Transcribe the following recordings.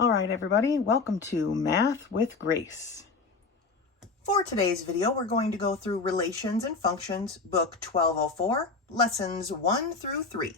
All right, everybody, welcome to Math with Grace. For today's video, we're going to go through Relations and Functions, book 1204, lessons 1 through 3.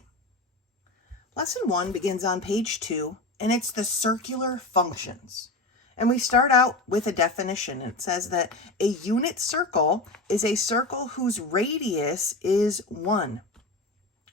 Lesson 1 begins on page 2, and it's the circular functions. And we start out with a definition. It says that a unit circle is a circle whose radius is 1.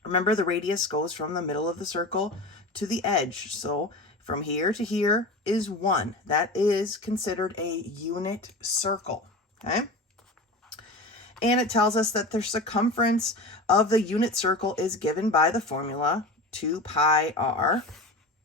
Remember, the radius goes from the middle of the circle to the edge. So from here to here is 1. That is considered a unit circle, okay? And it tells us that the circumference of the unit circle is given by the formula 2 pi r,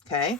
okay?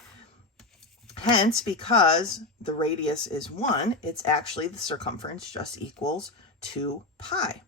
Hence, because the radius is 1, it's actually the circumference just equals 2 pi,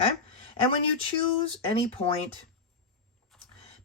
okay? And when you choose any point,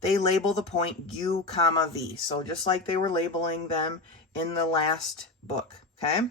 they label the point u comma v. So just like they were labeling them in the last book, okay?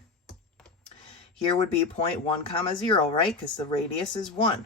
Here would be point 1 comma 0, right? Because the radius is 1.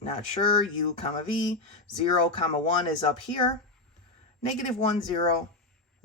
Not sure, u comma v, 0 comma 1 is up here. Negative 1, 0,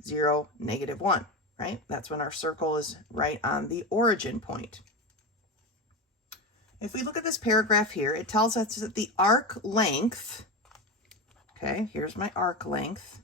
0, negative 1, right? That's when our circle is right on the origin point. If we look at this paragraph here, it tells us that the arc length, okay, here's my arc length,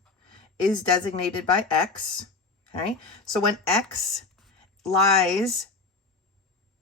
is designated by x, okay? So when x lies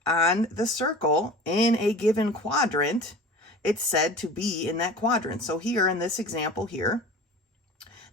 on the circle in a given quadrant, it's said to be in that quadrant. So here in this example here,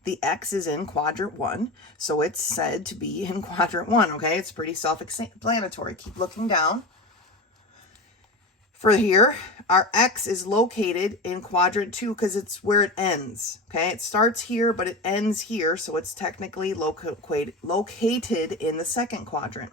the x is in quadrant 1, so it's said to be in quadrant 1, okay? It's pretty self-explanatory. Keep looking down. For here, our x is located in quadrant 2 because it's where it ends, okay? It starts here, but it ends here, so it's technically located in the second quadrant.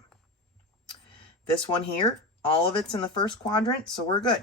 This one here, all of it's in the first quadrant, so we're good.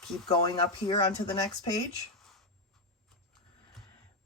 Keep going up here onto the next page.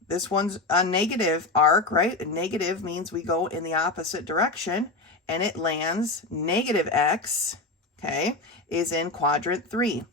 This one's a negative arc, right? A negative means we go in the opposite direction, and it lands negative x, okay, is in quadrant 3.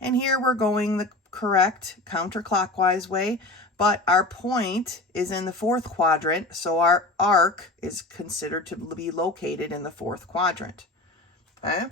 And here we're going the correct counterclockwise way, but our point is in the 4th quadrant, so our arc is considered to be located in the 4th quadrant, okay?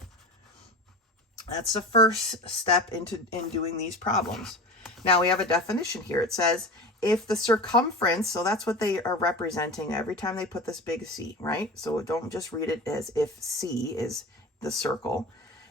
That's the first step in doing these problems. Now we have a definition here. It says if the circumference, so that's what they are representing every time they put this big C, right? So don't just read it as if C is the circle.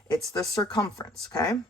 It's the circumference, okay?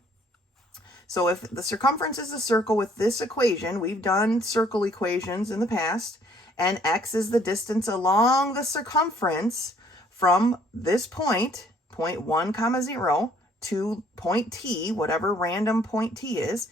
So if the circumference is a circle with this equation, we've done circle equations in the past, and x is the distance along the circumference from this point, point 1 comma 0, to point t, whatever random point t is,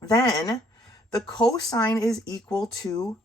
then the cosine is equal to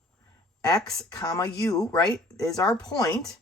x comma u, right, is our point,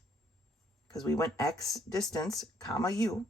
because we went x distance comma u.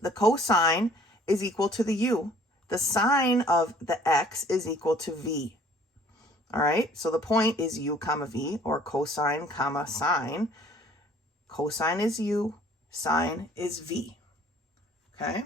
The cosine is equal to the u. The sine of the x is equal to v. All right, so the point is u comma v, or cosine comma sine. Cosine is u, sine is v. Okay?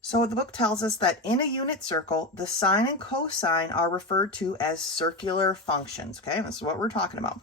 So the book tells us that in a unit circle, the sine and cosine are referred to as circular functions. Okay, this is what we're talking about.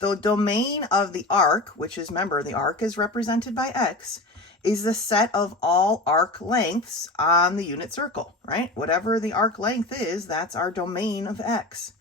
The domain of the arc, which is, remember, the arc is represented by x, is the set of all arc lengths on the unit circle, right? Whatever the arc length is, that's our domain of x.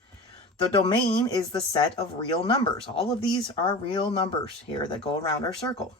The domain is the set of real numbers. All of these are real numbers here that go around our circle.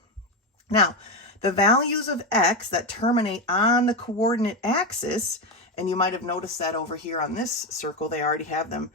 Now, the values of x that terminate on the coordinate axis, and you might have noticed that over here on this circle, they already have them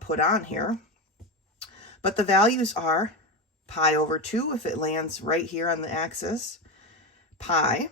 put on here. But the values are pi over 2 if it lands right here on the axis, pi,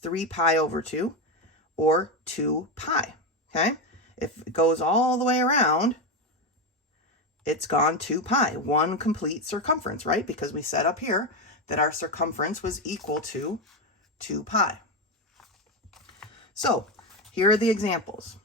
3 pi over 2, or 2 pi, okay? If it goes all the way around, it's gone 2 pi, one complete circumference, right? Because we said up here that our circumference was equal to 2 pi. So here are the examples.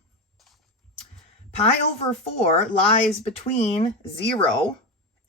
Pi over 4 lies between 0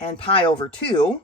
and pi over 2.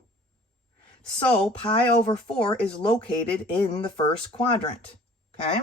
So pi over 4 is located in the first quadrant, okay?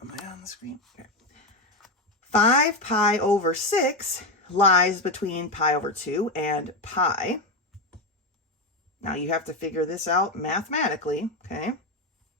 Am I on the screen? Here. 5 pi over 6 lies between pi over 2 and pi. Now you have to figure this out mathematically, okay?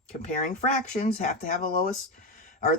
Comparing fractions have to have a lowest or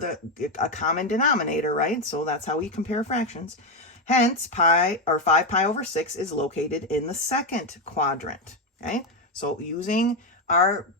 a common denominator, right? So that's how we compare fractions. Hence, 5 pi over 6 is located in the second quadrant, okay? So using our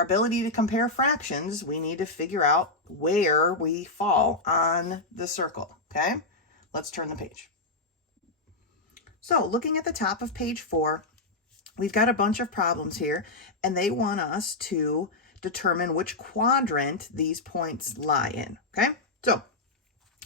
ability to compare fractions, we need to figure out where we fall on the circle, okay? Let's turn the page. So looking at the top of page 4, we've got a bunch of problems here, and they want us to determine which quadrant these points lie in, okay? So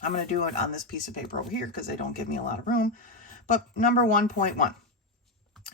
I'm going to do it on this piece of paper over here because they don't give me a lot of room. But number 1.1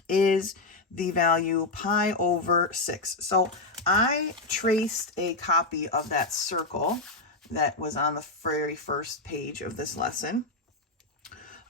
is the value pi over 6. So I traced a copy of that circle that was on the very first page of this lesson.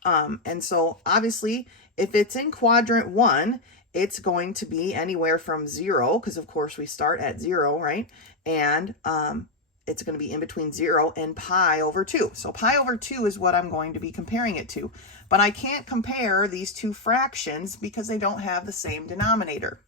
And so obviously, if it's in quadrant 1, it's going to be anywhere from 0, because of course we start at 0, right? And it's going to be in between 0 and pi over 2. So pi over 2 is what I'm going to be comparing it to. But I can't compare these two fractions because they don't have the same denominator.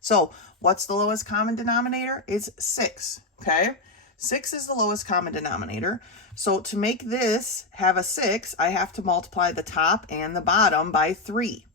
So what's the lowest common denominator? It's 6, okay? 6 is the lowest common denominator. So to make this have a 6, I have to multiply the top and the bottom by 3.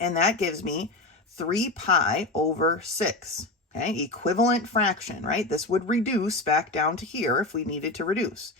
And that gives me 3 pi over 6. Okay, equivalent fraction, right? This would reduce back down to here if we needed to reduce.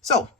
So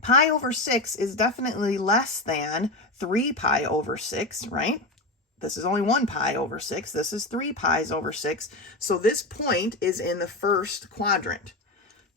pi over 6 is definitely less than 3 pi over 6, right? This is only 1 pi over 6. This is 3 pi's over 6. So this point is in the first quadrant.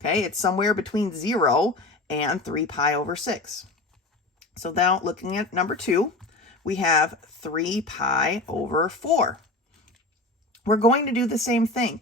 Okay, it's somewhere between 0 and 3 pi over 6. So now looking at number 2, we have 3 pi over 4. We're going to do the same thing.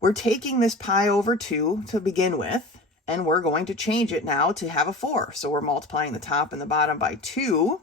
We're taking this pi over 2 to begin with, and we're going to change it now to have a 4. So we're multiplying the top and the bottom by 2,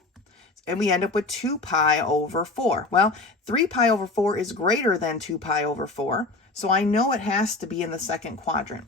and we end up with 2 pi over 4. Well, 3 pi over 4 is greater than 2 pi over 4, so I know it has to be in the second quadrant.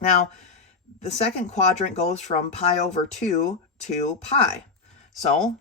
Now, the second quadrant goes from pi over 2 to pi. So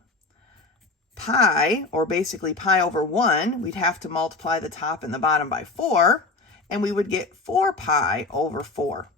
pi, or basically pi over 1, we'd have to multiply the top and the bottom by 4, and we would get 4 pi over 4.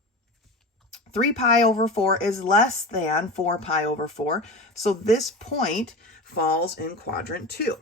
3 pi over 4 is less than 4 pi over 4, so this point falls in quadrant 2.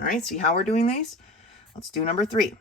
All right, see how we're doing these? Let's do number 3.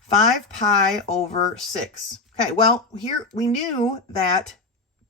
5 pi over 6. Okay, well, here we knew that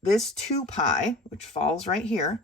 this 2 pi, which falls right here,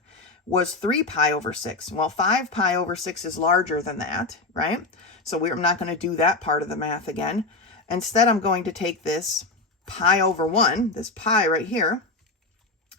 was 3 pi over 6. Well, 5 pi over 6 is larger than that, right? So I'm not going to do that part of the math again. Instead, I'm going to take this pi over 1, this pi right here,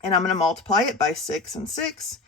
and I'm going to multiply it by 6 and 6,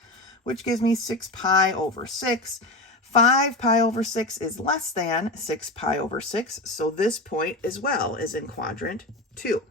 which gives me 6 pi over 6. 5 pi over 6 is less than 6 pi over 6, so this point as well is in quadrant 2.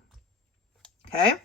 Okay,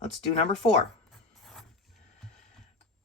let's do number 4.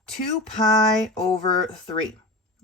2 pi over 3.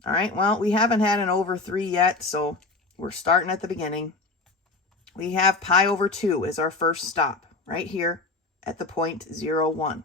All right, well, we haven't had an over 3 yet, so we're starting at the beginning. We have pi over 2 as our first stop, right here at the point 0, 1.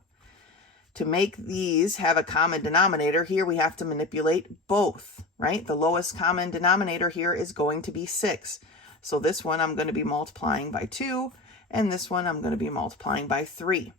To make these have a common denominator, here we have to manipulate both, right? The lowest common denominator here is going to be 6. So this one I'm going to be multiplying by 2, and this one I'm going to be multiplying by 3.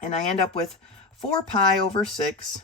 And I end up with 4 pi over 6,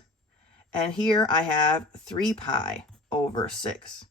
and here I have 3 pi over 6,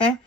okay?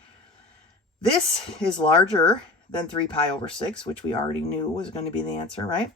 This is larger than 3 pi over 6, which we already knew was going to be the answer, right?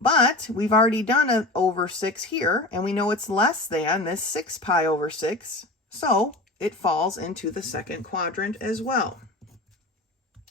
But we've already done an over 6 here, and we know it's less than this 6 pi over 6, so it falls into the second quadrant as well.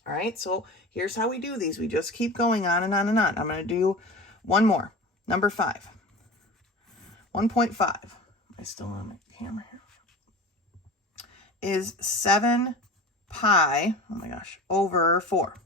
All right, so here's how we do these. We just keep going on and on and on. I'm going to do one more. Number 5. 1.5. I still on my camera here. Is 7 pi, oh my gosh, over 4.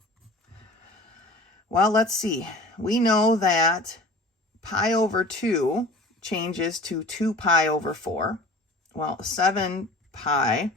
Well, let's see. We know that pi over 2 changes to 2 pi over 4. Well, 7 pi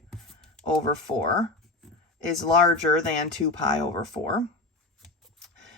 over 4 is larger than 2 pi over 4.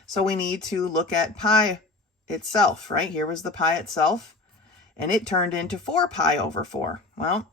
So we need to look at pi itself, right? Here was the pi itself, and it turned into 4 pi over 4. Well,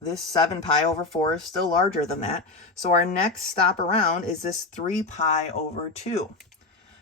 this 7 pi over 4 is still larger than that. So our next stop around is this 3 pi over 2.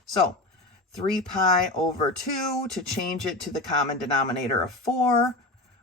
So 3 pi over 2, to change it to the common denominator of 4,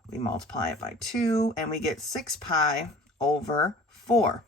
we multiply it by 2, and we get 6 pi over 4.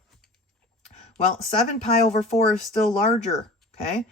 Well, 7 pi over 4 is still larger, okay?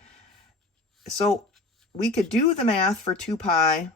So we could do the math for 2 pi,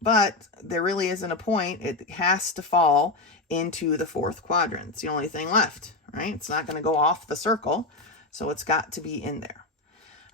but there really isn't a point. It has to fall into the 4th quadrant. It's the only thing left, right? It's not going to go off the circle, so it's got to be in there.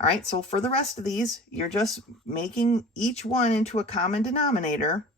All right, so for the rest of these, you're just making each one into a common denominator,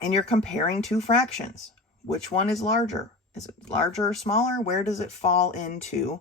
and you're comparing two fractions. Which one is larger? Is it larger or smaller? Where does it fall into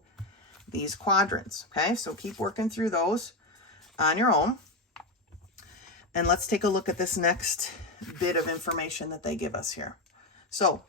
these quadrants? Okay, so keep working through those on your own. And let's take a look at this next bit of information that they give us here. So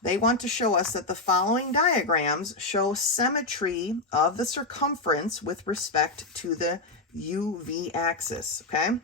they want to show us that the following diagrams show symmetry of the circumference with respect to the UV axis, okay?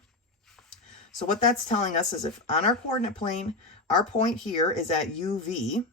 So what that's telling us is if on our coordinate plane, our point here is at UV,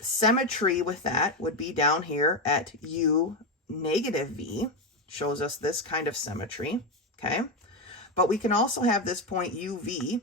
symmetry with that would be down here at U negative V, shows us this kind of symmetry, okay? But we can also have this point UV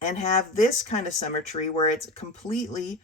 and have this kind of symmetry where it's completely,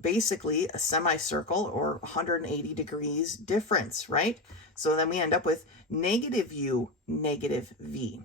basically a semicircle or 180 degrees difference, right? So then we end up with negative U, negative V.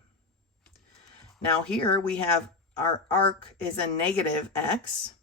Now here we have our arc is a negative x,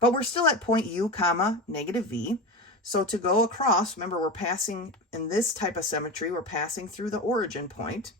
but we're still at point U, comma, negative V. So to go across, remember we're passing, in this type of symmetry, we're passing through the origin point,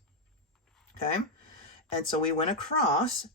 okay? And so we went across,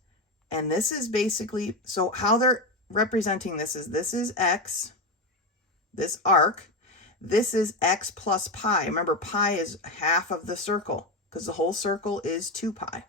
and this is basically, so how they're representing this is x, this arc, this is x plus pi. Remember, pi is half of the circle, because the whole circle is 2 pi.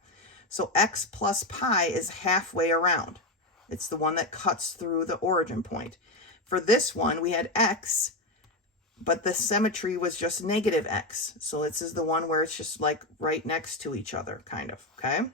So x plus pi is halfway around. It's the one that cuts through the origin point. For this one, we had x, but the symmetry was just negative x. So this is the one where it's just like right next to each other, kind of, okay?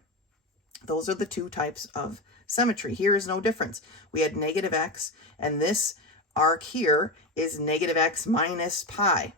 Those are the two types of symmetry. Here is no difference. We had negative x, and this arc here is negative x minus pi,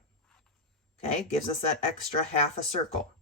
okay? Gives us that extra half a circle.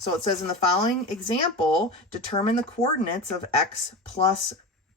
So it says in the following example, determine the coordinates of x plus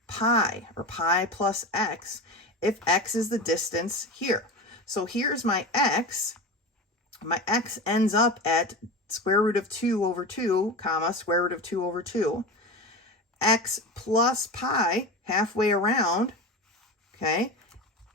pi, or pi plus x, if x is the distance here. So here's my x. My x ends up at square root of 2 over 2, comma, square root of 2 over 2. X plus pi, halfway around, okay,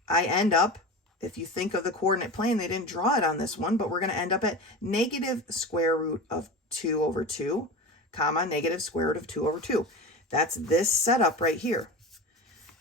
I end up, if you think of the coordinate plane, they didn't draw it on this one, but we're going to end up at negative square root of 2 over 2, comma, negative square root of 2 over 2. That's this setup right here.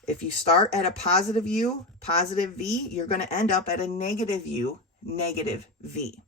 If you start at a positive U, positive V, you're going to end up at a negative U, negative V.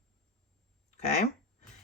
Okay?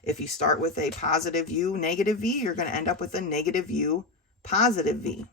If you start with a positive U, negative V, you're going to end up with a negative U, positive V.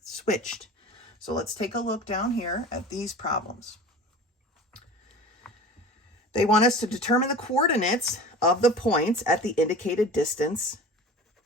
Switched. So let's take a look down here at these problems. They want us to determine the coordinates of the points at the indicated distance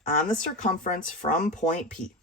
on the circumference from point P.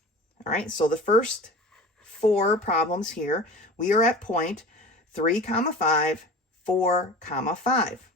All right, so the first 4 problems here, we are at point 3, 5, 4, 5.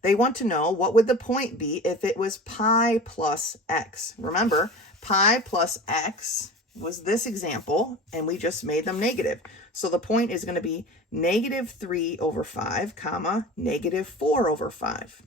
They want to know what would the point be if it was pi plus x. Remember, pi plus x was this example, and we just made them negative. So the point is going to be negative 3 over 5, comma, negative 4 over 5.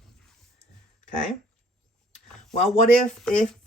Okay? Well, what if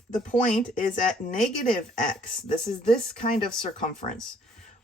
the point is at negative x? This is this kind of circumference.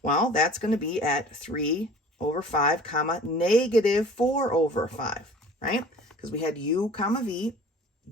Well, that's going to be at 3 over 5, comma, negative 4 over 5, right? Because we had u, comma, v,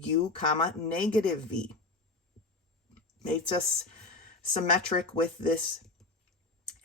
u, comma, negative v. Makes us symmetric with this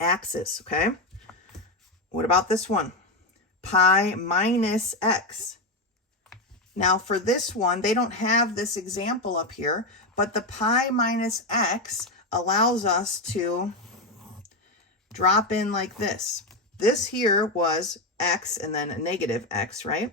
axis, okay? What about this one? Pi minus x. Now for this one, they don't have this example up here, but the pi minus x allows us to drop in like this. This here was x and then a negative x, right?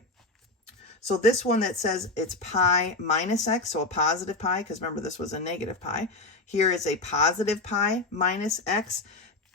So this one that says it's pi minus x, so a positive pi, because remember this was a negative pi. Here is a positive pi minus x,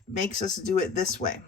makes us do it this way.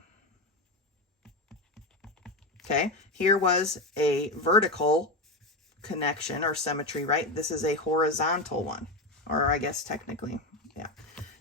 Okay, here was a vertical connection or symmetry, right? This is a horizontal one, or I guess technically, yeah.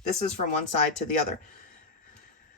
This is from one side to the other.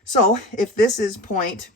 So if this is point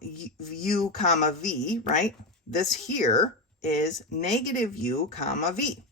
u comma v, right? This here is negative u comma v.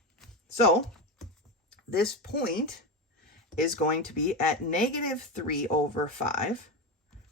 So this point is going to be at negative 3 over 5,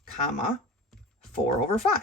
comma 4 over 5.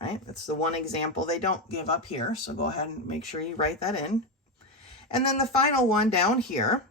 Right? That's the one example they don't give up here. So go ahead and make sure you write that in. And then the final one down here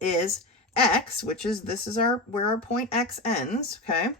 is x, which is, this is where our point x ends, okay?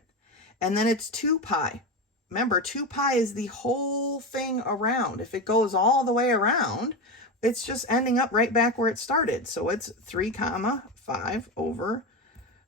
And then it's 2 pi. Remember, 2 pi is the whole thing around. If it goes all the way around, it's just ending up right back where it started. So it's 3 comma 5 over,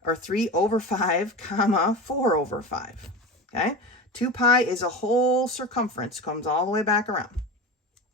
or 3 over 5 comma 4 over 5, okay? 2 pi is a whole circumference, comes all the way back around.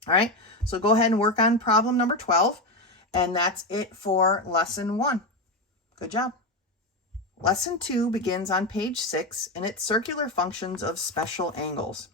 All right, so go ahead and work on problem number 12, and that's it for lesson 1. Good job. Lesson 2 begins on page 6, and it's circular functions of special angles.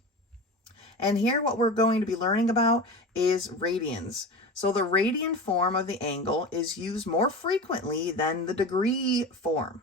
And here what we're going to be learning about is radians. So the radian form of the angle is used more frequently than the degree form.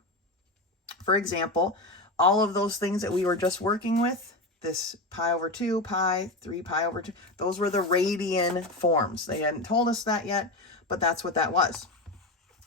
For example, all of those things that we were just working with, this pi over 2, pi, 3 pi over 2, those were the radian forms. They hadn't told us that yet, but that's what that was.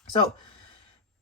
So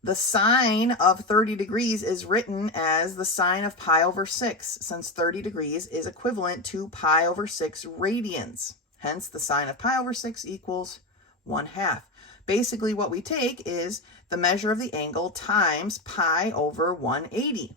the sine of 30 degrees is written as the sine of pi over 6, since 30 degrees is equivalent to pi over 6 radians. Hence, the sine of pi over 6 equals 1/2. Basically, what we take is the measure of the angle times pi over 180.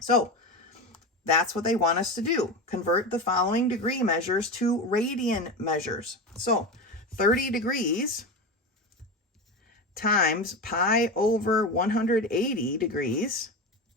So that's what they want us to do. Convert the following degree measures to radian measures. So 30 degrees times pi over 180 degrees,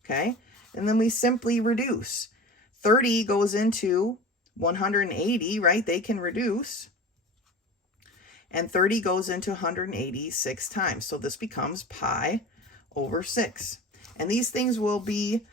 okay? And then we simply reduce. 30 goes into 180, right? They can reduce. And 30 goes into 180 6 times. So this becomes pi over 6. And these things will be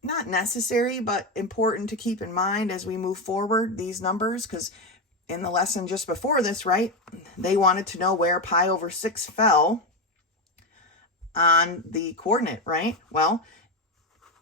not necessary, but important to keep in mind as we move forward, these numbers, because in the lesson just before this, right, they wanted to know where pi over 6 fell on the coordinate, right? Well,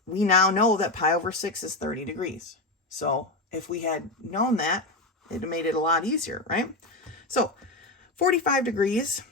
we now know that pi over 6 is 30 degrees. So if we had known that, it would have made it a lot easier, right? So 45 degrees,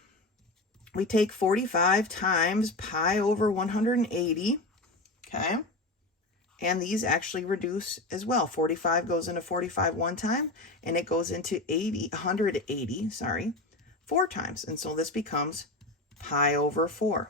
we take 45 times pi over 180, okay? And these actually reduce as well. 45 goes into 45 one time, and it goes into 180, sorry, 4 times. And so this becomes pi over 4.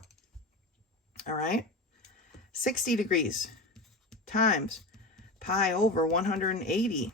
All right? 60 degrees times pi over 180.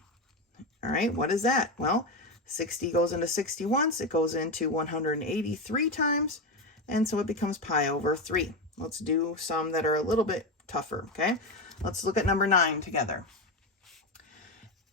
All right, what is that? Well, 60 goes into 60 once, it goes into 183 times, and so it becomes pi over 3. Let's do some that are a little bit tougher, okay? Let's look at number 9 together.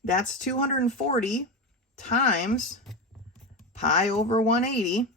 That's 240 times pi over 180,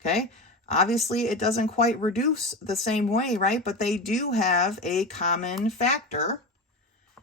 okay? Obviously, it doesn't quite reduce the same way, right? But they do have a common factor.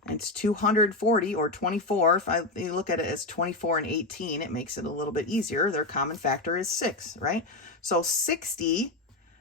It's 240 or 24. If you look at it as 24 and 18, it makes it a little bit easier. Their common factor is 6, right? So 60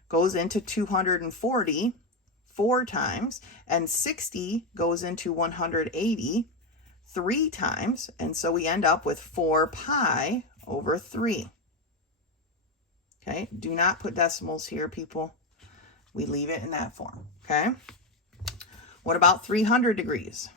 goes into 240 4 times, and 60 goes into 180 3 times, and so we end up with 4 pi over 3. Okay, do not put decimals here, people. We leave it in that form, okay? What about 300 degrees?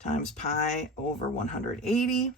Times pi over 180.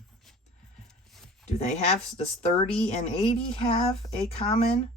Do they have, does 30 and 80 have a common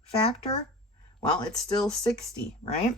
factor? Well, it's still 60, right?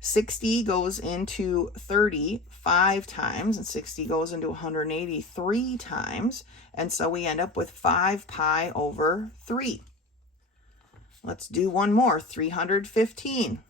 60 goes into 30 5 times, and 60 goes into 180 3 times, and so we end up with 5 pi over 3. Let's do one more, 315.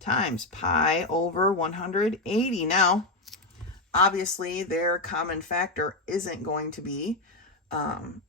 times pi over 180. Now, obviously, their common factor isn't going to be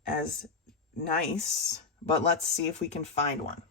as nice, but let's see if we can find one.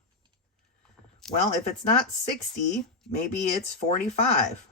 Well, if it's not 60, maybe it's 45.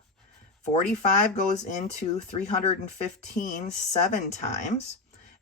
45 goes into 315 7 times,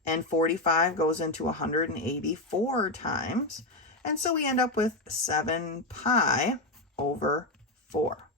and 45 goes into 184 times. And so we end up with 7 pi over 4.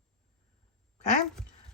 Okay?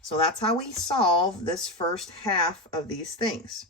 So that's how we solve this first half of these things.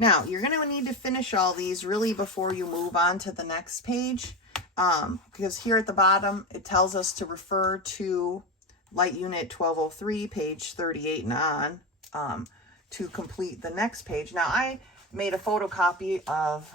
Now, you're going to need to finish all these really before you move on to the next page, because here at the bottom, it tells us to refer to Light Unit 1203, page 38 and on, to complete the next page. Now, I made a photocopy of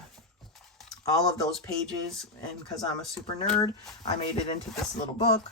all of those pages, and because I'm a super nerd, I made it into this little book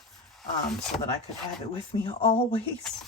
so that I could have it with me always.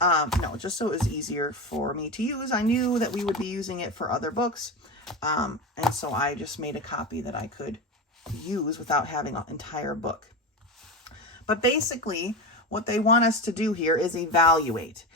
No, just so it was easier for me to use. I knew that we would be using it for other books, and so I just made a copy that I could use without having an entire book. But basically, what they want us to do here is evaluate.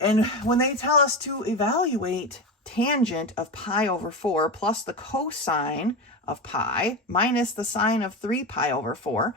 And when they tell us to evaluate tangent of pi over 4 plus the cosine of pi minus the sine of 3 pi over 4,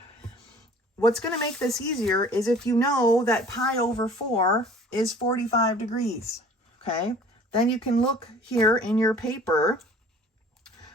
what's going to make this easier is if you know that pi over 4 is 45 degrees, okay? Then you can look here in your paper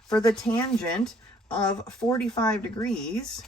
for the tangent of 45 degrees,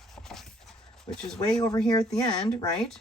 which is way over here at the end, right?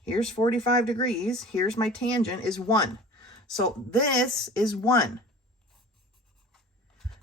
Here's 45 degrees. Here's my tangent is 1. So this is 1.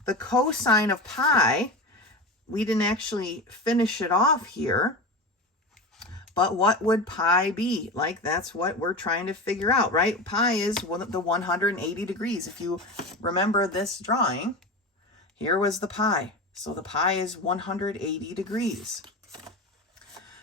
The cosine of pi, we didn't actually finish it off here, but what would pi be? Like, that's what we're trying to figure out, right? Pi is the 180 degrees. If you remember this drawing, here was the pi. So the pi is 180 degrees.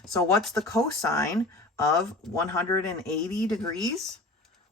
So what's the cosine of 180 degrees?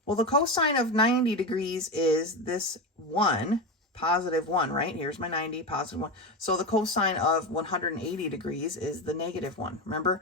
Well, the cosine of 90 degrees is this 1, positive 1, right? Here's my 90, positive 1. So the cosine of 180 degrees is the negative 1. Remember,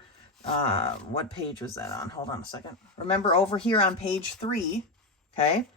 what page was that on? Hold on a second. Remember over here on page 3, okay?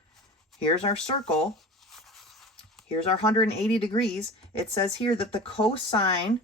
Here's our circle. Here's our 180 degrees. It says here that the cosine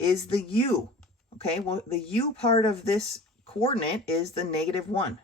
is the u, okay? Well, the u part of this coordinate is the negative 1.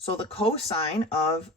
So the cosine of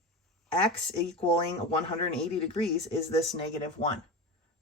x equaling 180 degrees is this negative 1,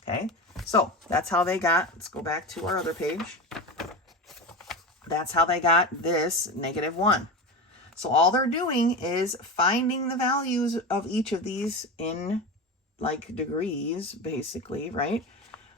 okay? So that's how they got, let's go back to our other page. That's how they got this negative 1. So all they're doing is finding the values of each of these in like degrees, basically, right?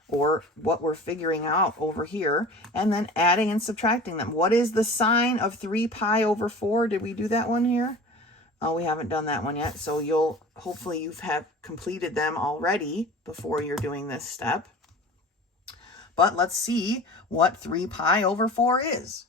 Or what we're figuring out over here, and then adding and subtracting them. What is the sine of 3 pi over 4? Did we do that one here? Oh, we haven't done that one yet. So hopefully you have completed them already before you're doing this step. But let's see what 3 pi over 4 is.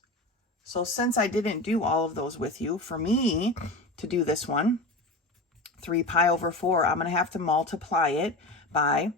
So since I didn't do all of those with you, for me to do this one, 3 pi over 4, I'm going to have to multiply it by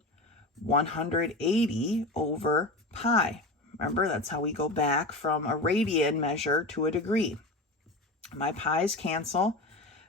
180 over pi. Remember, that's how we go back from a radian measure to a degree. My pi's cancel.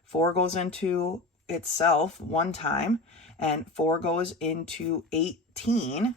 4 goes into itself one time, and 4 goes into 18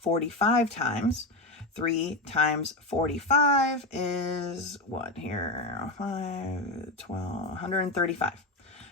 45 times. 3 times 45 is what here? 5, 12, 135.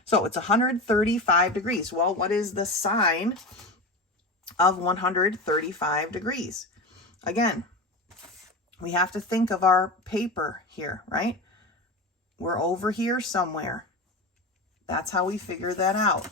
So it's 135 degrees. Well, what is the sine of 135 degrees? Again, we have to think of our paper here, right? We're over here somewhere. That's how we figure that out.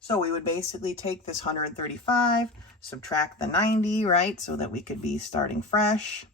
So we would basically take this 135, subtract the 90, right? So that we could be starting fresh.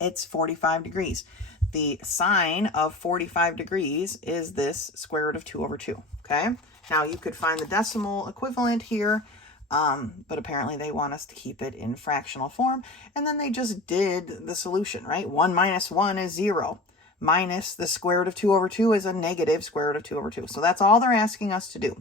It's 45 degrees. The sine of 45 degrees is this square root of 2 over 2, okay? Now you could find the decimal equivalent here, but apparently they want us to keep it in fractional form. And then they just did the solution, right? 1 minus 1 is 0. Minus the square root of 2 over 2 is a negative square root of 2 over 2. So that's all they're asking us to do.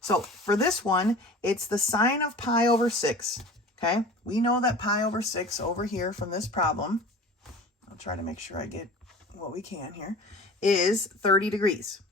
So for this one, it's the sine of pi over 6 Okay, we know that pi over 6 over here from this problem, I'll try to make sure I get what we can here, is 30 degrees.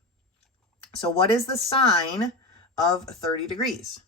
So what is the sine of 30 degrees?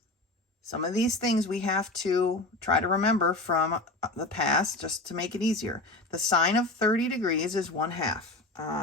Some of these things we have to try to remember from the past just to make it easier. The sine of 30 degrees is 1/2.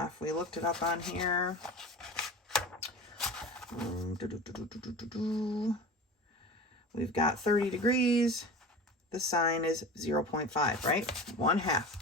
If we looked it up on here, we've got 30 degrees. The sine is 0.5, right? 1/2.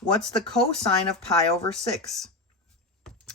What's the cosine of pi over 6?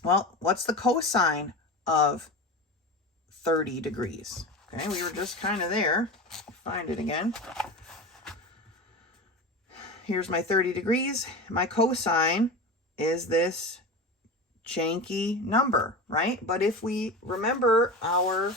Well, what's the cosine of 30 degrees? Okay, we were just kind of there. Find it again. Here's my 30 degrees. My cosine is this janky number, right? But if we remember our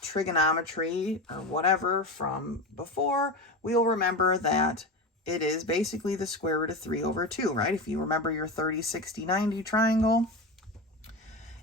trigonometry or whatever from before, we'll remember that it is basically the square root of 3 over 2, right? If you remember your 30, 60, 90 triangle,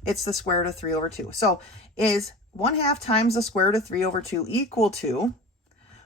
it's the square root of 3 over 2. So is 1/2 times the square root of 3 over 2 equal to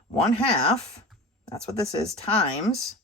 1/2, that's what this is, times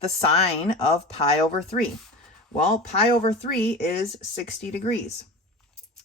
the sine of pi over 3. Well, pi over 3 is 60 degrees.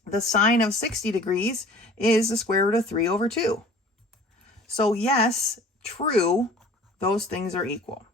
The sine of 60 degrees is the square root of 3 over 2. So yes, true, those things are equal.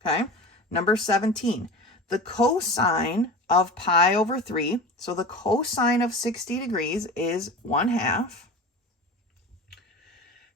Okay, number 17. The cosine of pi over 3, so the cosine of 60 degrees is 1/2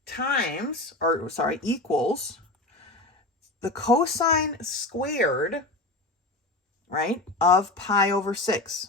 times, or sorry, equals the cosine squared, right, of pi over 6.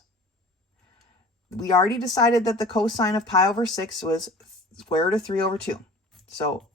We already decided that the cosine of pi over 6 was square root of 3 over 2. So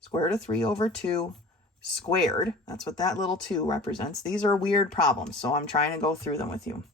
square root of 3 over 2 squared, that's what that little 2 represents. These are weird problems, so I'm trying to go through them with you.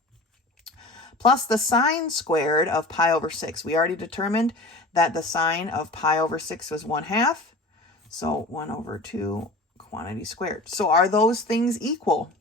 Plus the sine squared of pi over 6. We already determined that the sine of pi over 6 was 1/2. So 1 over 2 quantity squared. So are those things equal?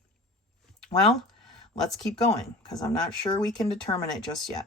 Well, let's keep going because I'm not sure we can determine it just yet.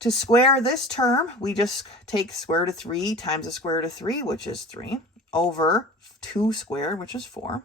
To square this term, we just take square root of 3 times the square root of 3, which is 3, over 2 squared, which is 4,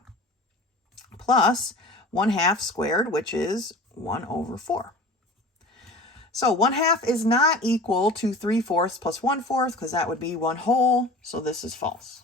plus 1/2 squared, which is 1 over 4. So 1/2 is not equal to 3/4 plus 1/4 because that would be 1 whole. So this is false.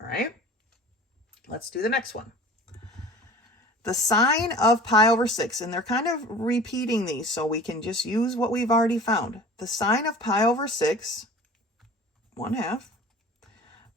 All right, let's do the next one. The sine of pi over 6, and they're kind of repeating these, so we can just use what we've already found. The sine of pi over 6, 1/2,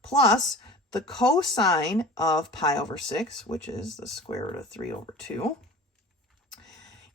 plus the cosine of pi over 6, which is the square root of 3 over 2,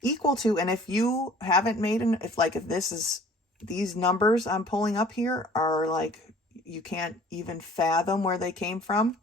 equal to, and if you haven't made if this is, these numbers I'm pulling up here are like, you can't even fathom where they came from,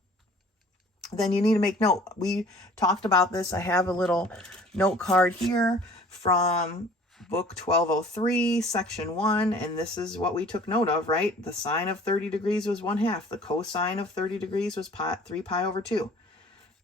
then you need to make note. We talked about this. I have a little note card here from book 1203, section 1, and this is what we took note of, right? The sine of 30 degrees was 1/2. The cosine of 30 degrees was 3 pi over 2,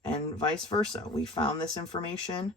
and vice versa. We found this information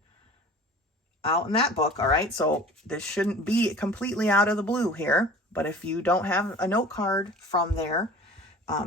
out in that book, all right? So this shouldn't be completely out of the blue here, but if you don't have a note card from there,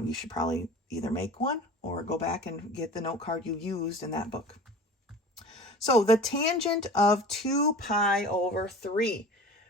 you should probably either make one or go back and get the note card you used in that book. So the tangent of 2 pi over 3.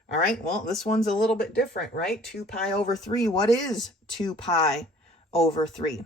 All right, well, this one's a little bit different, right? 2 pi over 3. What is 2 pi over 3?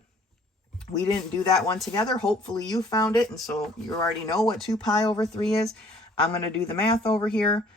We didn't do that one together. Hopefully you found it, and so you already know what 2 pi over 3 is. I'm going to do the math over here.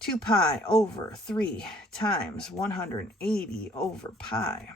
2 pi over 3 times 180 over pi.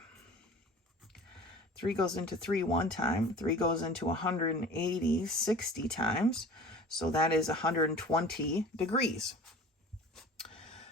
3 goes into 3 one time. 3 goes into 180 60 times. So that is 120 degrees.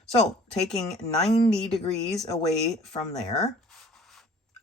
So taking 90 degrees away from there,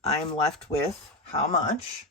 I'm left with how much?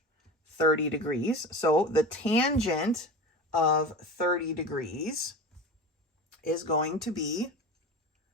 30 degrees. So the tangent of 30 degrees is going to be,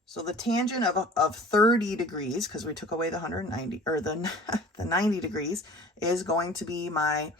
so the tangent of 30 degrees, because we took away the 190, or the 90 degrees, is going to be my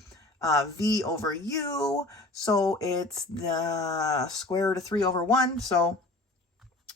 v over u. So it's the square root of 3 over 1. So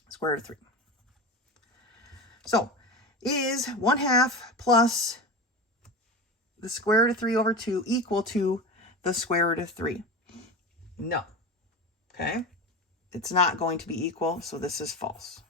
square root of 3. So is 1/2 plus the square root of 3 over 2 equal to the square root of 3? No. Okay. It's not going to be equal, so this is false.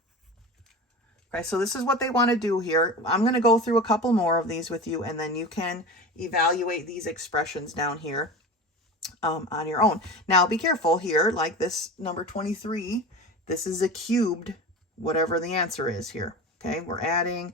Okay, so this is what they want to do here. I'm going to go through a couple more of these with you, and then you can evaluate these expressions down here on your own. Now, be careful here, like this number 23, this is a cubed, whatever the answer is here. Okay, we're adding.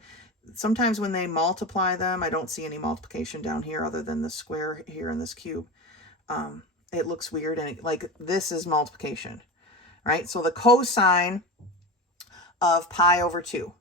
Sometimes when they multiply them, I don't see any multiplication down here other than the square here in this cube. It looks weird, and like this is multiplication, right? So the cosine of pi over 2.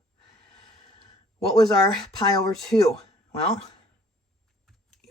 What was our pi over 2? Well,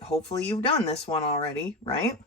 hopefully you've done this one already, right?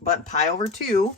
But pi over 2,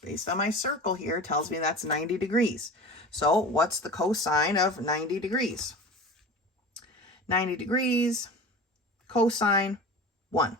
based on my circle here, tells me that's 90 degrees. So what's the cosine of 90 degrees? 90 degrees, cosine 1.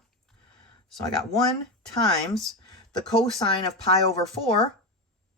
So I got 1 times the cosine of pi over 4,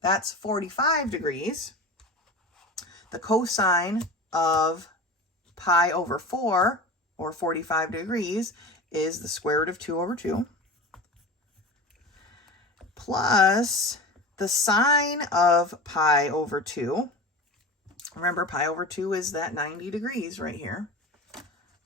that's 45 degrees. The cosine of pi over 4, or 45 degrees, is the square root of 2 over 2, plus the sine of pi over 2. Remember, pi over 2 is that 90 degrees right here.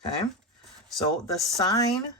Okay, so the sine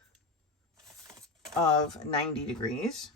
of 90 degrees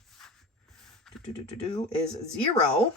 is 0.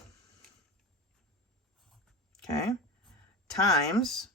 Okay, times,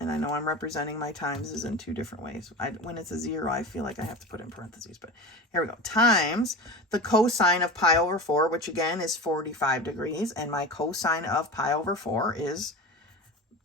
and I know I'm representing my times is in 2 different ways. When it's a 0, I feel like I have to put in parentheses, but here we go. Times the cosine of pi over 4, which again is 45 degrees, and my cosine of pi over 4 is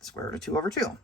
square root of 2 over 2,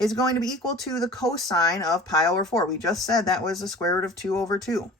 is going to be equal to the cosine of pi over 4. We just said that was the square root of 2 over 2.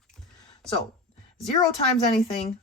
So 0 times anything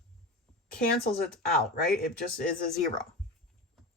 cancels it out, right? It just is a 0.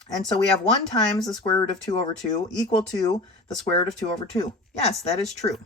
And so we have 1 times the square root of 2 over 2 equal to the square root of 2 over 2. Yes, that is true.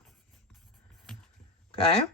Okay.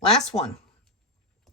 Last one.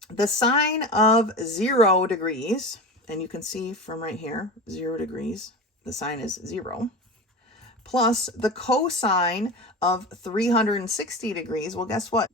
The sine of 0 degrees, and you can see from right here, 0 degrees, the sine is 0, plus the cosine of 360 degrees. Well, guess what?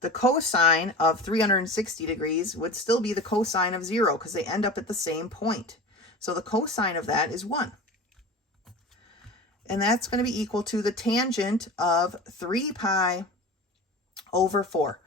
The cosine of 360 degrees would still be the cosine of 0 because they end up at the same point. So the cosine of that is 1. And that's going to be equal to the tangent of 3 pi over 4.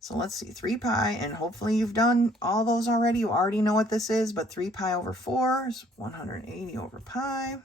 So let's see, 3 pi, and hopefully you've done all those already. You already know what this is, but 3 pi over 4 is 180 over pi.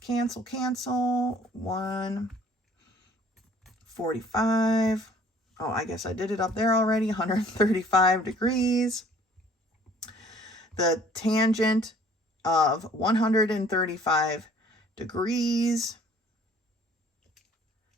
Cancel, cancel. 145. Oh, I guess I did it up there already. 135 degrees. The tangent of 135 degrees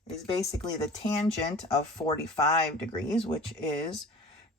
is basically the tangent of 45 degrees, which is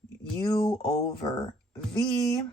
u over v.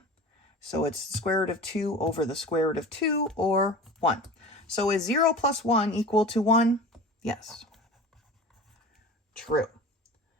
So it's square root of 2 over the square root of 2, or 1. So is 0 plus 1 equal to 1? Yes. True.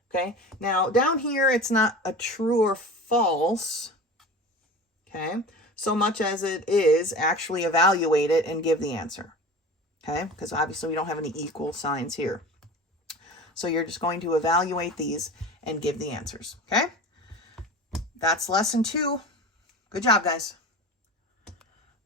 Okay. Now down here, it's not a true or false, okay, so much as it is actually evaluate it and give the answer. Okay, because obviously we don't have any equal signs here. So you're just going to evaluate these and give the answers. Okay, that's lesson 2. Good job, guys.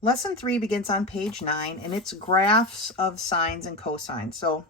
Lesson 3 begins on page 9, and it's graphs of sines and cosines. So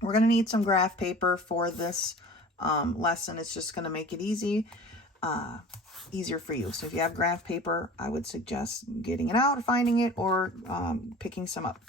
we're going to need some graph paper for this lesson. It's just going to make it easier for you. So if you have graph paper, I would suggest getting it out, finding it, or picking some up.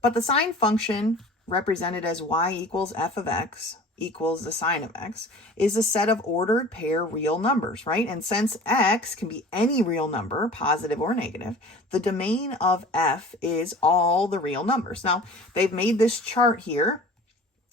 But the sine function, represented as y equals f of x equals the sine of x, is a set of ordered pair real numbers, right? And since x can be any real number, positive or negative, the domain of f is all the real numbers. Now, they've made this chart here,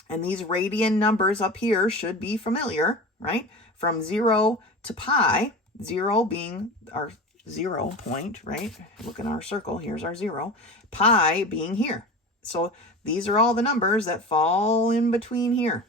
and these radian numbers up here should be familiar, right? From 0 to pi, 0 being our 0 point, right? Look at our circle, here's our 0. Pi being here. So these are all the numbers that fall in between here.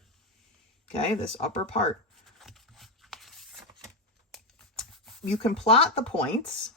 Okay, this upper part. You can plot the points,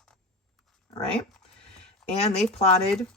right? And they've plotted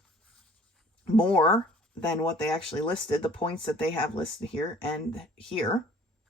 more than what they actually listed, the points that they have listed here and here,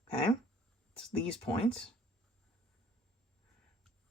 okay? It's these points.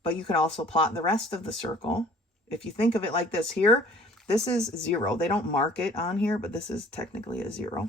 But you can also plot the rest of the circle. If you think of it like this here, this is 0. They don't mark it on here, but this is technically a 0.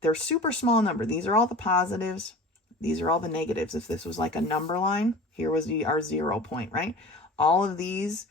They're super small number. These are all the positives. These are all the negatives. If this was like a number line, here was our 0 point, right? All of these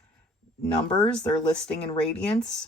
numbers, they're listing in radians,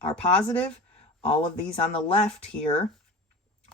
are positive. All of these on the left here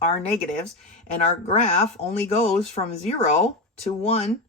are negatives. And our graph only goes from 0 to 1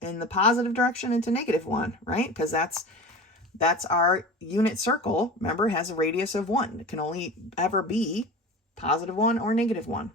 in the positive direction into -1, right? Because that's our unit circle. Remember, has a radius of 1. It can only ever be +1 or -1.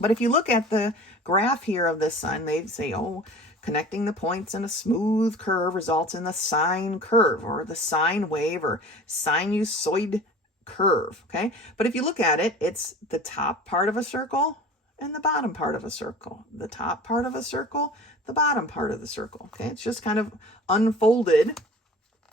But if you look at the graph here of this sine, they say, oh, connecting the points in a smooth curve results in the sine curve, or the sine wave, or sinusoid curve, okay? But if you look at it, it's the top part of a circle and the bottom part of a circle. The top part of a circle, the bottom part of the circle, okay? It's just kind of unfolded.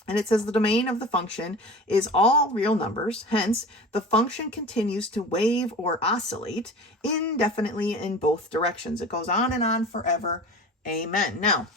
And it says the domain of the function is all real numbers. Hence, the function continues to wave or oscillate indefinitely in both directions. It goes on and on forever. Amen. Now,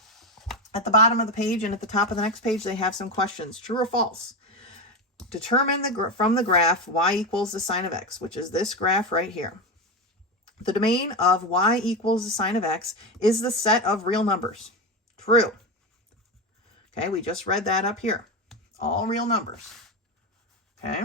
at the bottom of the page and at the top of the next page, they have some questions. True or false? Determine from the graph y equals the sine of x, which is this graph right here. The domain of y equals the sine of x is the set of real numbers. True. Okay, we just read that up here. All real numbers. Okay.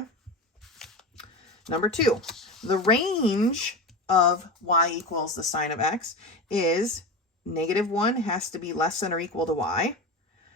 Number 2, the range of y equals the sine of x is -1 has to be less than or equal to y,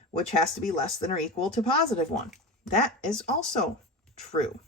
which has to be less than or equal to +1. That is also true.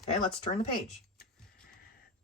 Okay, let's turn the page.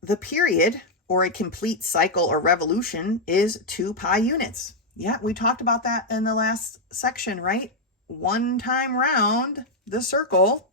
The period, or a complete cycle or revolution, is 2 pi units. Yeah, we talked about that in the last section, right? One time round the circle,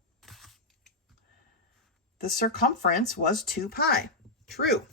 the circumference was 2 pi. True.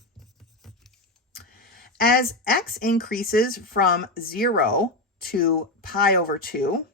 As x increases from 0 to pi over 2,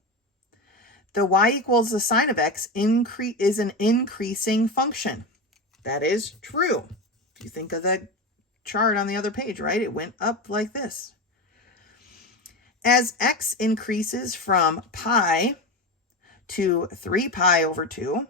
the y equals the sine of x is an increasing function. That is true. If you think of the chart on the other page, right? It went up like this. As x increases from pi to 3 pi over 2,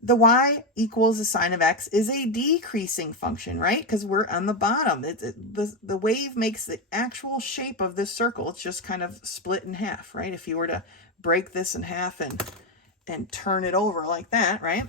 the y equals the sine of x is a decreasing function, right? Because we're on the bottom. The wave makes the actual shape of this circle. It's just kind of split in half, right? If you were to break this in half and turn it over like that, right?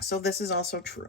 So this is also true.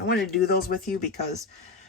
I want to do those with you because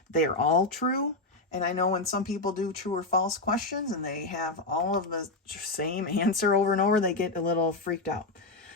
they are all true. And I know when some people do true or false questions and they have all of the same answer over and over, they get a little freaked out.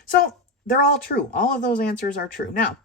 So they're all true. All of those answers are true. Now,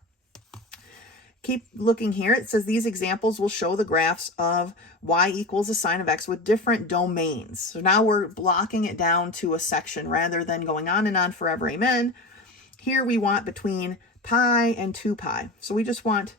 keep looking here. It says these examples will show the graphs of y equals the sine of x with different domains. So now we're blocking it down to a section rather than going on and on forever. Amen. Here we want between pi and 2 pi. So we just want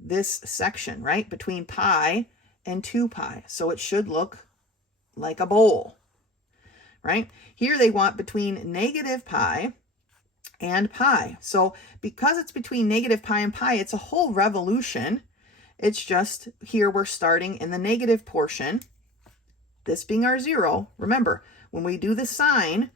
this section, right? Between pi and 2 pi. So it should look like a bowl, right? Here they want between -pi and pi. So because it's between -pi and pi, it's a whole revolution. It's just here we're starting in the negative portion, this being our 0. Remember, when we do the sine,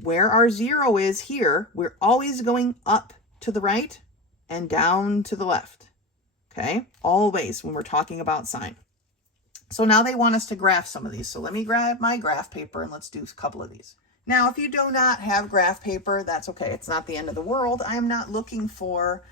where our 0 is here, we're always going up to the right and down to the left. Okay, always when we're talking about sine. So now they want us to graph some of these. So let me grab my graph paper and let's do a couple of these. Now, if you do not have graph paper, that's okay. It's not the end of the world. I'm not looking for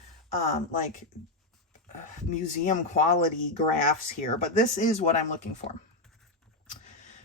museum quality graphs here, but this is what I'm looking for.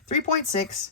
3.6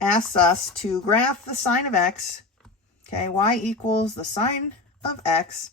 asks us to graph the sine of x, okay, y equals the sine of x,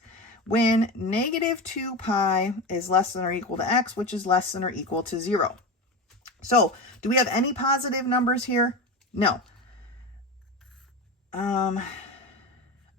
when -2 pi is less than or equal to x, which is less than or equal to 0. So, do we have any positive numbers here? No. I'm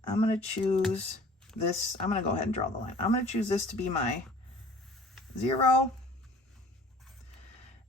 going to choose this. I'm going to go ahead and draw the line. I'm going to choose this to be my 0.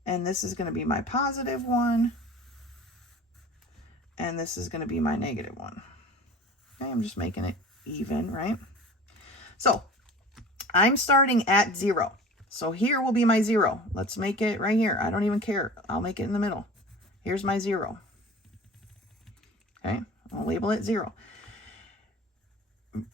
And this is going to be my +1. And this is going to be my -1. Okay, I'm just making it even, right? So I'm starting at 0. So here will be my 0. Let's make it right here. I don't even care. I'll make it in the middle. Here's my 0. Okay, I'll label it 0.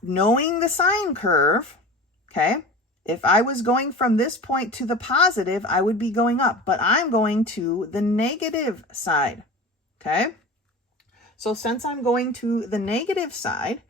Knowing the sine curve, okay, if I was going from this point to the positive, I would be going up, but I'm going to the negative side, okay? So since I'm going to the negative side,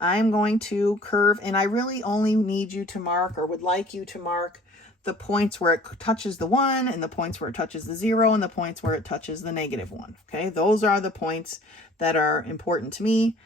I'm going to curve, and I really only need you to mark, or would like you to mark, the points where it touches the 1, and the points where it touches the 0, and the points where it touches the negative 1, okay? Those are the points that are important to me.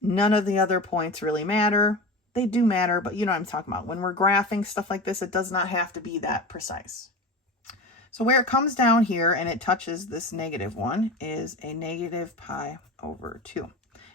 None of the other points really matter. They do matter, but you know what I'm talking about. When we're graphing stuff like this, it does not have to be that precise. So where it comes down here and it touches this negative 1 is a negative pi over 2.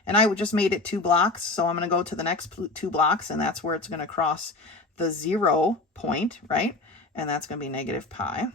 And I just made it 2 blocks, so I'm going to go to the next 2 blocks, and that's where it's going to cross the 0 point, right? And that's going to be negative pi.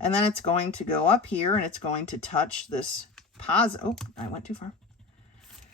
And then it's going to go up here, and it's going to touch this positive. Oh, I went too far.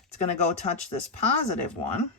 It's going to go touch this positive 1.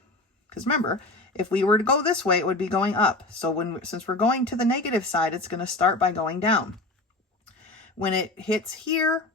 Because remember, if we were to go this way, it would be going up. So since we're going to the negative side, it's going to start by going down. When it hits here,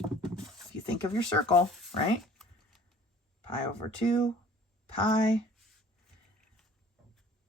if you think of your circle, right? Pi over 2, pi.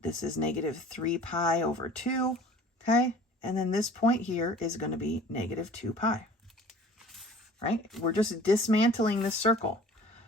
This is negative 3 pi over 2, okay? And then this point here is going to be negative 2 pi, right? We're just dismantling this circle.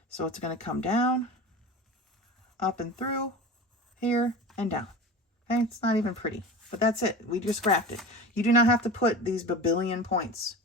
So it's going to come down, up and through, here, and down. Okay, it's not even pretty, but that's it. We just graphed it. You do not have to put these babillion points.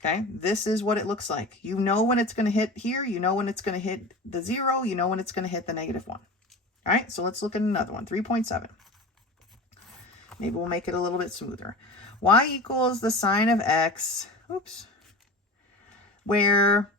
Okay, this is what it looks like. You know when it's going to hit here. You know when it's going to hit the 0. You know when it's going to hit the negative 1. All right, so let's look at another one, 3.7. Maybe we'll make it a little bit smoother. Y equals the sine of x, oops, where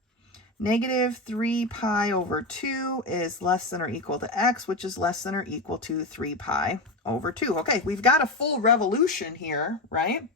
negative 3 pi over 2 is less than or equal to x, which is less than or equal to 3 pi over 2. Okay, we've got a full revolution here, right?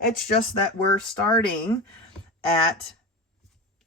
It's just that we're starting at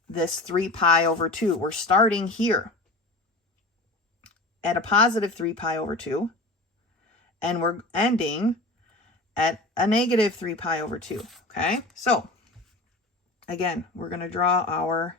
this 3 pi over 2. We're starting here at a positive 3 pi over 2, and we're ending at a negative 3 pi over 2, okay? So, again, we're going to draw our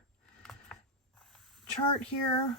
chart here.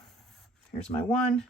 Here's my 1.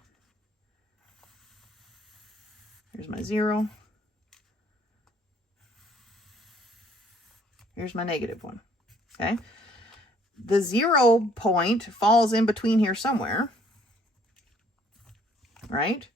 Here's my 0. Here's my negative 1, okay? The 0 point falls in between here somewhere, right?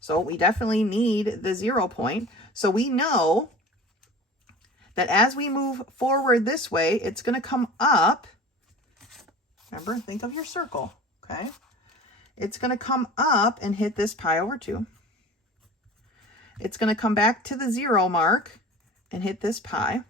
So we definitely need the 0 point. So we know that as we move forward this way, it's going to come up. Remember, think of your circle, okay? It's going to come up and hit this pi over 2. It's going to come back to the 0 mark and hit this pi.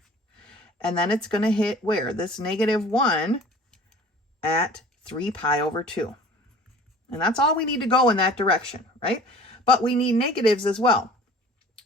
And then it's going to hit where? This negative 1 at 3 pi over 2. And that's all we need to go in that direction, right? But we need negatives as well.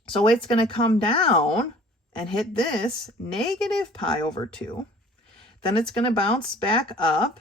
So it's going to come down and hit this negative pi over 2. Then it's going to bounce back up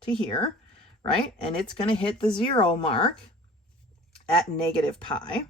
to here, right? And it's going to hit the 0 mark at negative pi.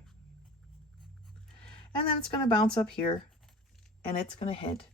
And then it's going to bounce up here, and it's going to hit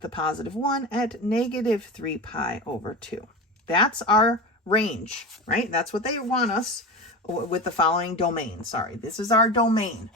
the positive 1 at negative 3 pi over 2. That's our range, right? That's what they want us with the following domain. Sorry, this is our domain.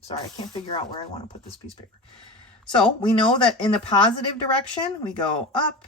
Sorry, I can't figure out where I want to put this piece of paper. So we know that in the positive direction, we go up,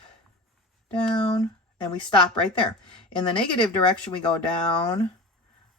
down, and we stop right there. In the negative direction, we go down,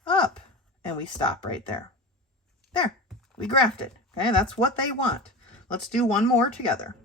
up, and we stop right there. There, we graphed it. Okay, that's what they want. Let's do one more together.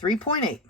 3.8.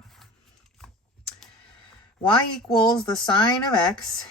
Y equals the sine of x,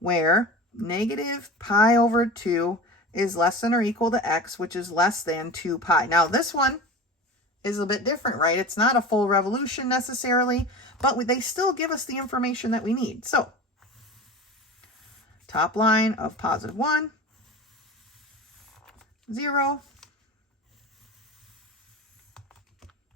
where negative pi over 2 is less than or equal to x, which is less than 2 pi. Now, this one is a bit different, right? It's not a full revolution necessarily, but they still give us the information that we need. So, top line of positive 1, 0,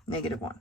negative 1.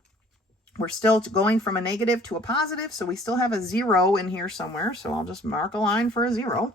We're still going from a negative to a positive, so we still have a 0 in here somewhere. So I'll just mark a line for a 0.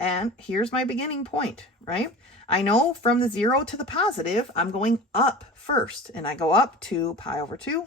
And here's my beginning point, right? I know from the 0 to the positive, I'm going up first. And I go up to pi over 2,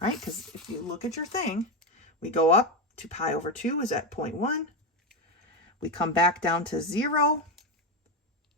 right? Because if you look at your thing, we go up to pi over 2 is at 0.1. We come back down to 0.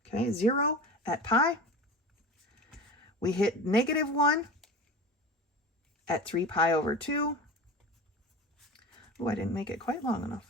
Okay, 0 at pi. We hit -1 at 3 pi over 2. Oh, I didn't make it quite long enough.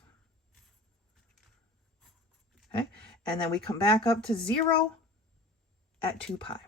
Okay, and then we come back up to 0 at 2 pi.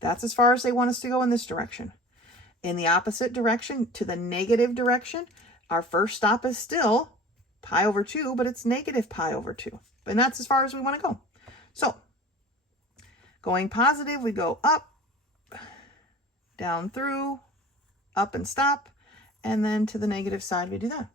That's as far as they want us to go in this direction. In the opposite direction, to the negative direction, our first stop is still pi over 2, but it's negative pi over 2. And that's as far as we want to go. So, going positive, we go up, down through, up and stop, and then to the negative side, we do that.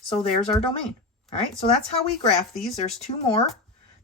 So there's our domain. All right, so that's how we graph these. There's 2 more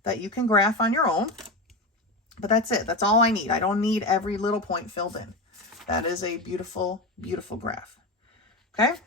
that you can graph on your own, but that's it. That's all I need. I don't need every little point filled in. That is a beautiful, beautiful graph. Okay,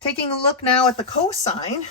taking a look now at the cosine.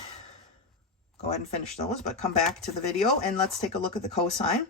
Go ahead and finish those, but come back to the video and let's take a look at the cosine.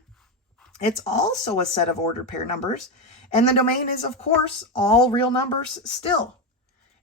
It's also a set of ordered pair numbers, and the domain is, of course, all real numbers still.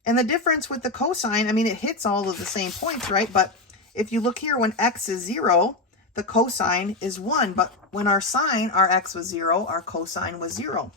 And the difference with the cosine, I mean, it hits all of the same points, right? But if you look here, when x is 0, the cosine is 1. But when our sine, our x was 0, our cosine was 0.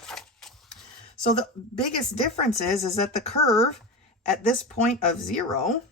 So the biggest difference is that the curve at this point of 0,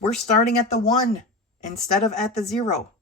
we're starting at the 1 instead of at the 0.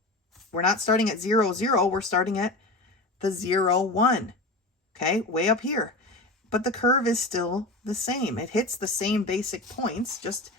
We're not starting at 0, 0. We're starting at the 0, 1. Okay, way up here. But the curve is still the same. It hits the same basic points, just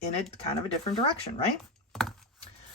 in a kind of a different direction, right?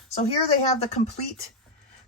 So here they have the complete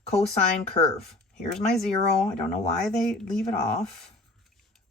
cosine curve. Here's my 0. I don't know why they leave it off.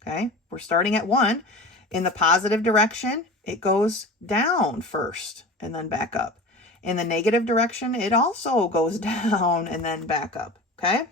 Okay, we're starting at 1. In the positive direction, it goes down first and then back up. In the negative direction, it also goes down and then back up, okay?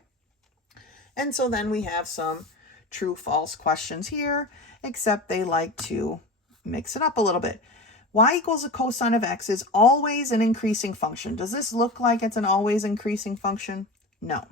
And so then we have some true-false questions here, except they like to mix it up a little bit. Y equals a cosine of x is always an increasing function. Does this look like it's an always increasing function? No.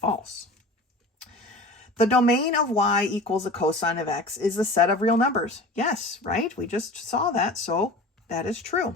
False. The domain of y equals a cosine of x is the set of real numbers. Yes, right? We just saw that, so that is true.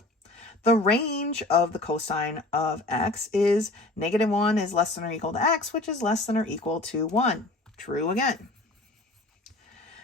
The range of the cosine of x is -1 is less than or equal to x, which is less than or equal to 1. True again.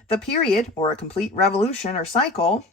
The period, or a complete revolution or cycle,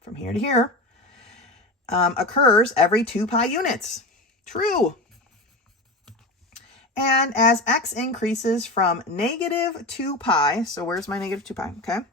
from here to here, occurs every 2 pi units. True. And as x increases from -2 pi, so where's my -2 pi, okay,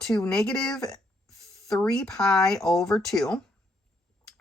to -3 pi over 2,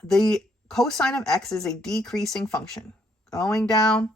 the cosine of x is a decreasing function. Going down,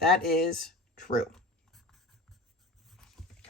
that is true.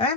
Okay,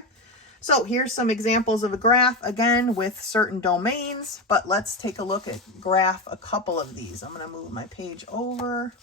so here's some examples of a graph, again, with certain domains, but let's take a look at graph a couple of these. I'm going to move my page over,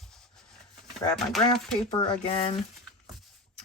grab my graph paper again,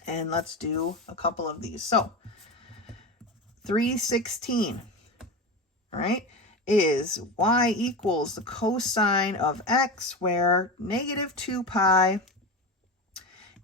and let's do a couple of these. So 316, all right, is y equals the cosine of x, where -2 pi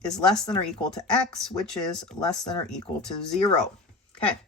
is less than or equal to x, which is less than or equal to 0. Okay,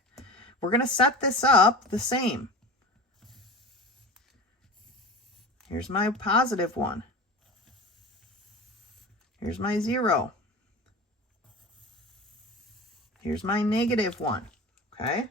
we're going to set this up the same. Here's my positive 1. Here's my 0. Here's my -1. Okay,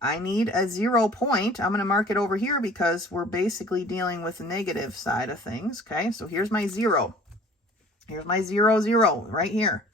I need a 0 point. I'm going to mark it over here because we're basically dealing with the negative side of things. Okay, so here's my 0. Here's my 0, 0 right here.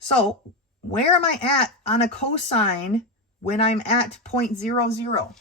So where am I at on a cosine when I'm at 0.00?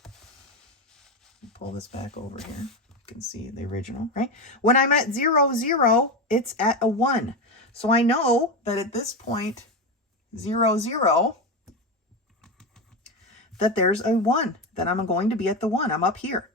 Pull this back over here. You can see the original, right? When I'm at 0, 0, it's at a 1. So I know that at this point, 0, 0, that there's a 1, that I'm going to be at the 1. I'm up here.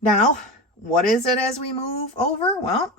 Now, what is it as we move over? Well,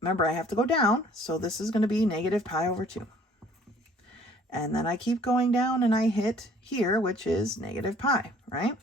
remember, I have to go down, so this is going to be -pi over 2. And then I keep going down and I hit here, which is negative pi, right?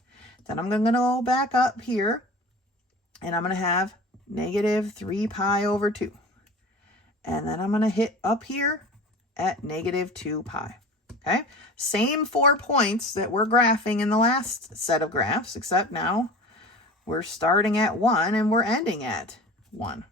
Then I'm going to go back up here and I'm going to have negative 3 pi over 2. And then I'm going to hit up here at negative 2 pi. Okay, same 4 points that we're graphing in the last set of graphs, except now we're starting at 1 and we're ending at 1.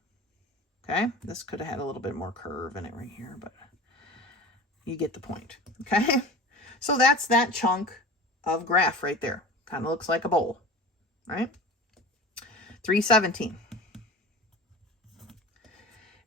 Okay, this could have had a little bit more curve in it right here, but you get the point. Okay, so that's that chunk of graph right there. Kind of looks like a bowl, right? 317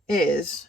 is,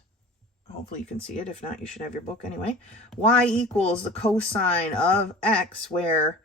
hopefully you can see it. If not, you should have your book anyway. Y equals the cosine of x, where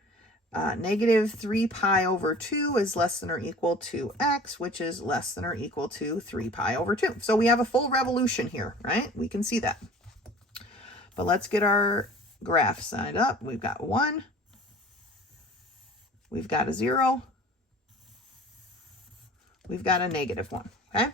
negative 3 pi over 2 is less than or equal to x, which is less than or equal to 3 pi over 2. So we have a full revolution here, right? We can see that. But let's get our graph signed up. We've got 1. We've got a 0. We've got a negative 1, okay?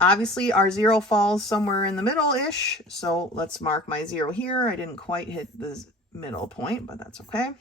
Obviously, our 0 falls somewhere in the middle-ish, so let's mark my 0 here. I didn't quite hit the middle point, but that's okay.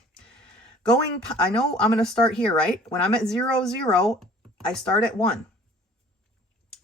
I know I'm going to start here, right? When I'm at 0, 0, I start at 1.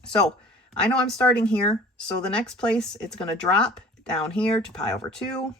So I know I'm starting here, so the next place, it's going to drop down here to pi over 2,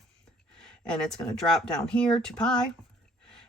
and it's going to drop down here to pi,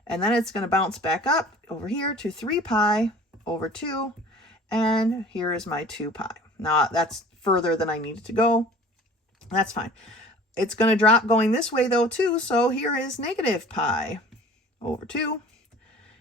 and then it's going to bounce back up over here to 3 pi over 2, and here is my 2 pi. Now, that's further than I needed to go. That's fine. It's going to drop going this way, though, too, so here is negative pi over 2.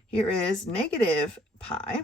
Here is negative pi.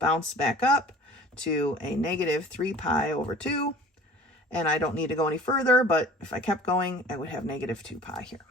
Bounce back up to a negative 3 pi over 2. And I don't need to go any further, but if I kept going, I would have negative 2 pi here.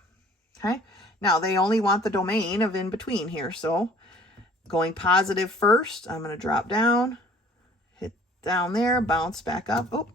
Okay? Now, they only want the domain of in between here, so going positive first, I'm going to drop down, hit down there, bounce back up. Oh,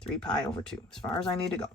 3 pi over 2, as far as I need to go.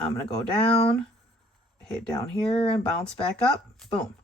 I'm going to go down, hit down here, and bounce back up. Boom.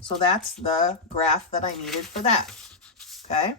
So that's the graph that I needed for that. Okay?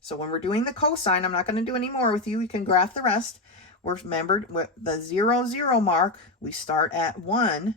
So when we're doing the cosine, I'm not going to do any more with you. You can graph the rest. Remember, with the 0, 0 mark, we start at 1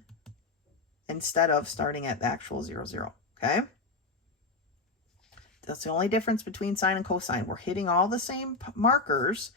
instead of starting at the actual 0, 0. Okay? That's the only difference between sine and cosine. We're hitting all the same markers.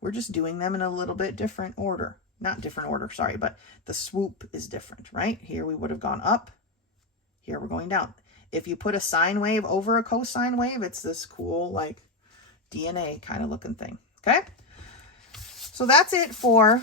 We're just doing them in a little bit different order. Not different order, sorry, but the swoop is different, right? Here we would have gone up. Here we're going down. If you put a sine wave over a cosine wave, it's this cool, like, DNA kind of looking thing. Okay? So that's it for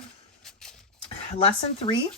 lesson 3,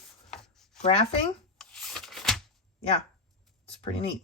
graphing. Yeah, it's pretty neat.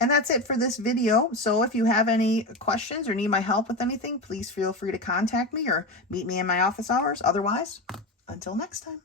And that's it for this video. So if you have any questions or need my help with anything, please feel free to contact me or meet me in my office hours. Otherwise, until next time.